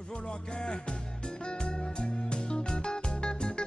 Jojo Loquet.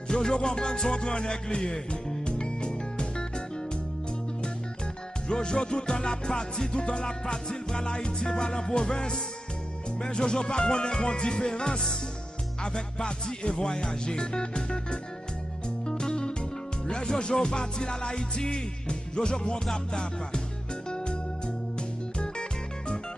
Jojo comprend son grand nègrier. Jojo tout dans la partie, il va l'Haïti, il va la province. Mais Jojo pas connaît une différence avec parti et voyager. Le Jojo parti à l'Haïti, Jojo prend tap.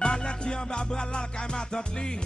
Malek qui en bas bras là, quand ma tante li.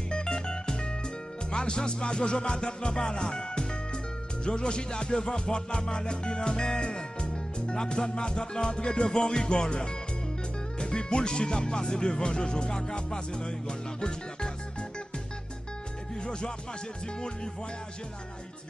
Malchance pas Jojo ma tante là là. Jojo chita devant porte la Malek qui l'emmène. La tante ma tante là entrée devant rigole. Et puis bullshit a passé devant Jojo. Kaka a passé dans rigole là. Bullshit a passé. Et puis Jojo a passé du monde li voyager là en Haïti.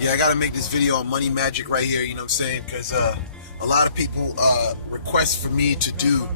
Yeah, I gotta make this video on money magic right here, you know what I'm saying? Because a lot of people request for me to do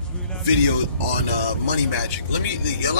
video on money magic. A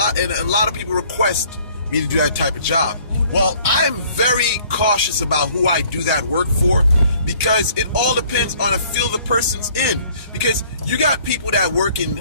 lot of people request me to do that type of job. Well, I'm very cautious about who I do that work for because it all depends on the field the person's in. Because you got people that work in,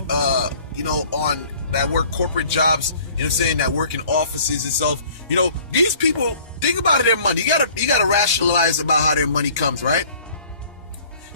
that work corporate jobs, you know what I'm saying, that work in offices and stuff. You know, these people, think about their money. You gotta rationalize about how their money comes, right?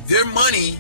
Their money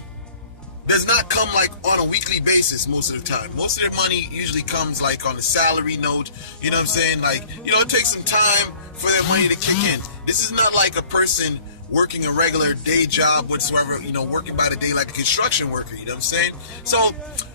does not come like on a weekly basis most of the time. Most of their money usually comes like on a salary note, you know what I'm saying? Like, you know, it takes some time for their money to kick in. This is not like a person working a regular day job whatsoever, you know, working by the day like a construction worker, you know what I'm saying? So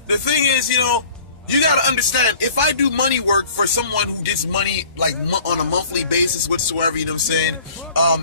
the thing is, you know, you gotta understand, if I do money work for someone who gets money like on a monthly basis whatsoever, you know what I'm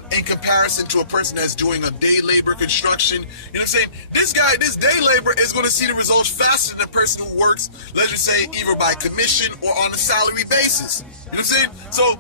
saying, in comparison to a person that's doing a day labor construction, you know what I'm saying, this guy, this day labor is gonna see the results faster than a person who works, let's just say, either by commission or on a salary basis, you know what I'm saying? So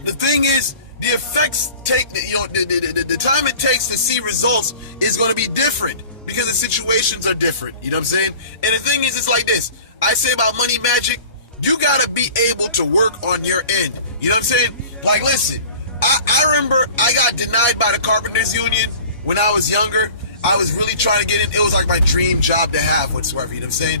the thing is, the effects take, you know, the time it takes to see results is gonna be different because the situations are different, you know what I'm saying? And the thing is, it's like this. I say about money magic, you gotta be able to work on your end. You know what I'm saying? Like, listen, I remember I got denied by the Carpenters Union when I was younger. I was really trying to get in. It was like my dream job to have whatsoever, you know what I'm saying?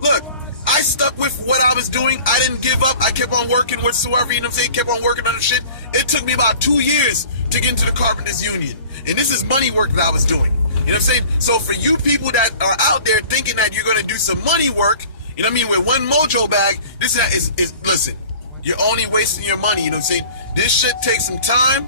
Look, I stuck with what I was doing. I didn't give up. I kept on working whatsoever, you know what I'm saying? Kept on working on the shit. It took me about 2 years to get into the Carpenters Union. And this is money work that I was doing. You know what I'm saying? So for you people that are out there thinking that you're gonna do some money work, you know what I mean, with one mojo bag, this is listen, you're only wasting your money, you know what I'm saying? This shit takes some time.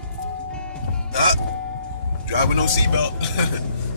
Drive with no seatbelt.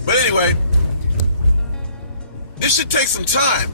But anyway, this should take some time.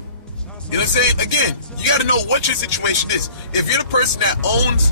You know what I'm saying? Again, you gotta know what your situation is. If you're the person that owns,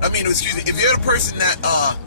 if you're the person that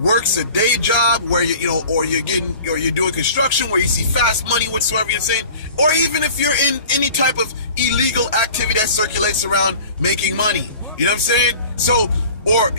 works a day job where or you're doing construction where you see fast money whatsoever, you know what I'm saying? Or even if you're in any type of illegal activity that circulates around making money, you know what I'm saying? So, or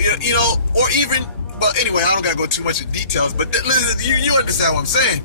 even, but anyway, I don't gotta go too much in details, but you understand what I'm saying.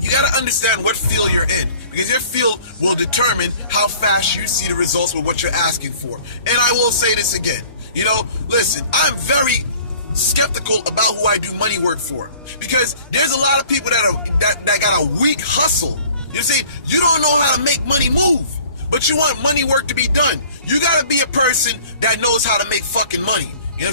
You gotta understand what field you're in, because your field will determine how fast you see the results with what you're asking for. And I will say this again, you know, listen, I'm very skeptical about who I do money work for, because there's a lot of people that got a weak hustle. You see, you don't know how to make money move, but you want money work to be done. You gotta be a person that knows how to make fucking money. You know what I'm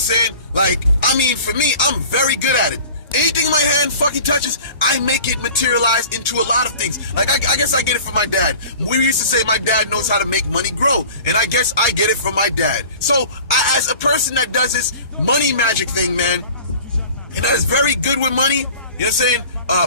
saying? Like, I mean, for me, I'm very good at it. Anything my hand fucking touches, I make it materialize into a lot of things. Like, I guess I get it from my dad. We used to say my dad knows how to make money grow, and I guess I get it from my dad. So, as a person that does this money magic thing, man, and that is very good with money, you know what I'm saying?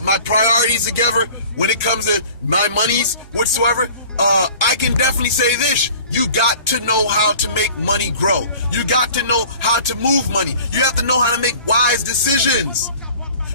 My priorities together when it comes to my monies whatsoever, I can definitely say this. You got to know how to make money grow. You got to know how to move money. You have to know how to make wise decisions.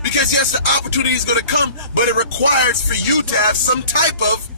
Because yes, the opportunity is going to come, but it requires for you to have some type of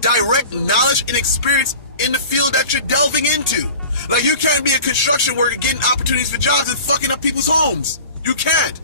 direct knowledge and experience in the field that you're delving into. Like, you can't be a construction worker getting opportunities for jobs and fucking up people's homes. You can't.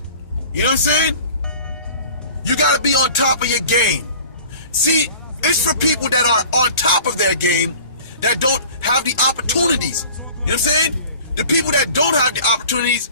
You know what I'm saying? You got to be on top of your game. See, it's for people that are on top of their game that don't have the opportunities. You know what I'm saying? The people that don't have the opportunities,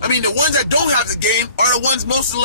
I mean, the ones that don't have the game are the ones most of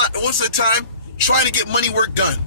the time trying to get money work done.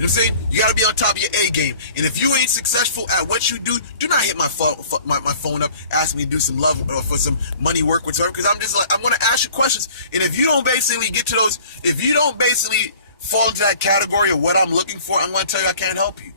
You know what I'm saying? You gotta be on top of your A game. And if you ain't successful at what you do not hit my phone up, ask me to do some love or for some money work with her, because I'm just like, I'm gonna ask you questions. And if you don't basically get to those, if you don't basically fall into that category of what I'm looking for, I'm gonna tell you I can't help you. You know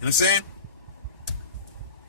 what I'm saying?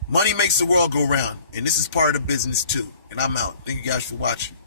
Money makes the world go round, and this is part of the business too. And I'm out. Thank you guys for watching.